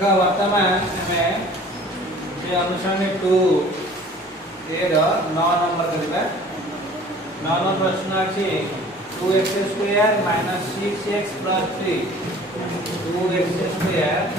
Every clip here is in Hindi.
देखो वर्तमान हमें ये अनुसरण 2 ए 9 नंबर करबा 9 नंबर प्रश्न अछि 2x square minus 6x plus 3 2x square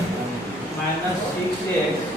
minus 6x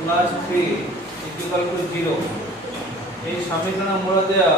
plus 3 equal to 0 ये समीकरण मूलतः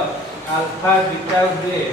अल्फा बीटा हुए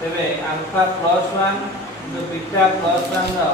तेरे अल्फा प्लस 1 जो बीटा प्लस 1 रो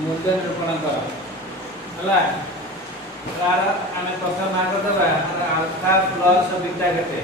मूल्य निरूपण कर हला यार आमे प्रथम मार्क दबा अल्फा प्लस बीटा केते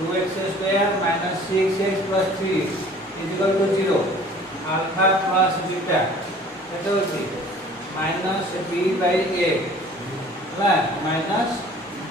2x square minus 6x plus 3 equal to 0 alpha plus beta केते होची माइनस b बाय a हला minus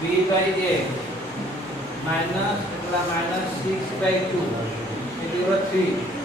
b by a minus एतला माइनस 6 बाय 2 इक्वल 3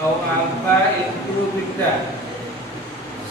और alpha into beta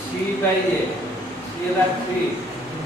c by a c ला 3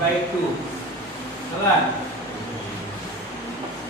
बाय 2 हला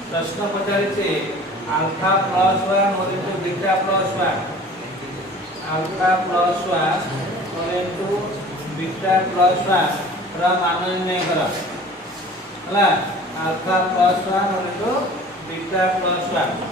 प्रश्न पचारिছে अल्फा प्लस 1 और into beta plus 1 alpha plus 1 और इनटू बीटा प्लस 1 रा मान निर्णय करा हला अल्फा प्लस 1 और इनटू बीटा प्लस 1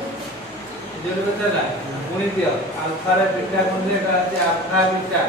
जोड़ बचला गुणी दियो अल्फा रे बीटा गुणले कहते अल्फा बीटा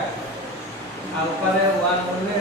अल्फा रे 1 गुणले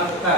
अल्फा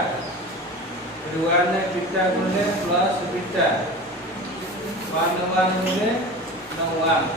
1 ने बीटा गुणले प्लस बीटा 1 गुणले 1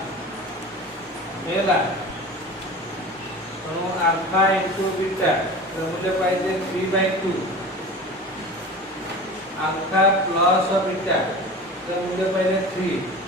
हेला तो अल्फा इनटू बीटा तो मुझे पाइए 3/2 अल्फा प्लस बीटा तो मुझे पाइए 3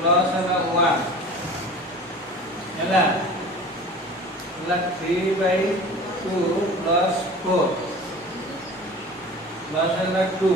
प्लस 1 हेला 3/2 प्लस 4 प्लस 2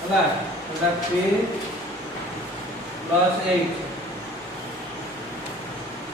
हला 3 प्लस 8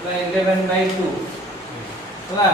11/2 हला